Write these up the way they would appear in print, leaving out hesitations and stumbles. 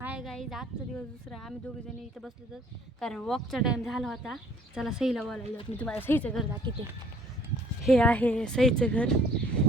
Hi guys, आजचा दिवस दुसरा. आम्ही दोघे जणी इथं बसलो तर कारण वॉकचा टाइम झाला होता. चला सईला बोलायला मी तुम्हाला सईचं घर दाखवते. हे आहे सईचं घर.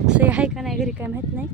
सई आहे का नाही घरी काय माहीत नाही.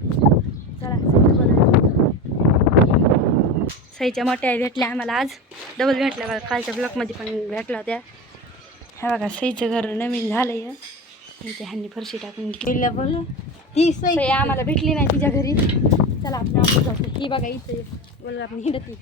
चला सईचं बोलायला. सईच्या मोठ्या भेटल्या आम्हाला आज. डबल भेटल्या बघा, कालच्या ब्लॉकमध्ये पण भेटल्या होत्या. हे बघा सईचं घर नवीन झालं आहे. ते ह्यांनी फरशी टाकून गेल्या. बोल ती सई आम्हाला भेटली नाही तिच्या घरी. चला आपण आपण जातो. ही बघा इथे बोल आपण हिंडती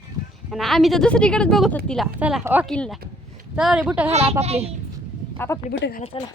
आणि आम्ही तर दुसरीकडेच बघत होत तिला. चला वॉकिंगला चला रे, बुटं घाला आपापले बुटं घाला. चला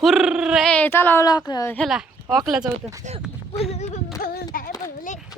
हुर्रे चला वॉक ह्याला वॉकला जाऊत.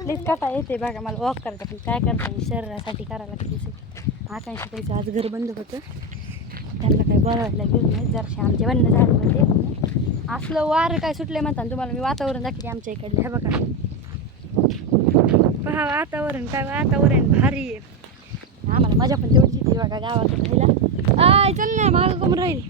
लिफ्ट काटा येते बघा मला वॉक करायचं, पण काय करता शरीरासाठी करायला लागते. आकांक्षा त्याचं आज घर बंद होतं, त्यांना काही बघायला गेलं नाही. जराशे आमचे भांडणं झाले होते. असलं वारं काय सुटले म्हणतात तुम्हाला मी वातावरण दाखवते आमच्या इकडले. हे बघा पहा वातावरण, काय वातावरण भारी आहे. आम्हाला मजा पण तेवढीच येते बघा गावाकडे राहायला. आय चल ना मागं करून राहील.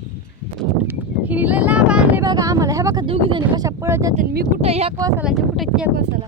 हिने लय लाभ आणले बघा आम्हाला. हे बघा दोघी जणी कशा पळत जाते. मी कुठं ह्या कोसाला कुठं त्या कोसाला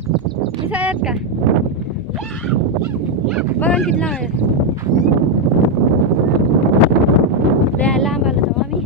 दिसायत का बघा किती लांब आहे. लांब आलो तर आम्ही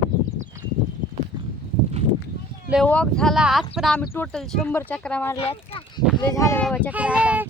लय वॉक झाला आज. पण आम्ही टोटल 100 चक्रा मारल्यात. लय झाले बाबा चक्रा.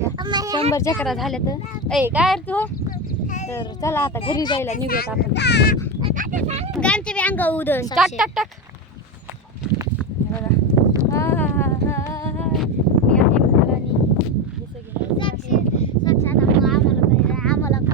आता 100 चक्रा झाल्या. तर ए काय तू तर चला आता घरी जायला निघूयात आपण. टाक टाक टाक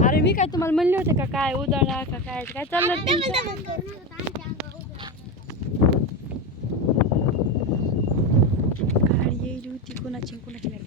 अरे मी काय तुम्हाला म्हणले होते का काय उदळला का काय काय चाललं. गाडी येईल होती कुणाची कुणाची नाही.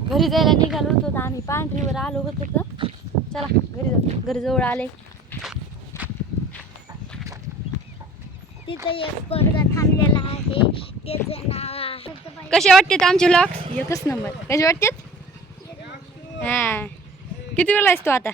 घरी जायला निघालो होतो तर आम्ही पांढरीवर आलो होतो. तर चला घरी जाऊ. घरी जवळ आले. तिथं एक पोरगा थांबलेला आहे, त्याचं नाव. कसे वाटतात आमचे व्लॉग? एकच नंबर. कसे वाटतात? हां किती वेळा आहेस तू आता?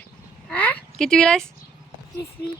किती वेळा आहेस? पिशवी.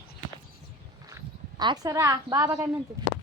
अक्षरा बाबा काय म्हणतात?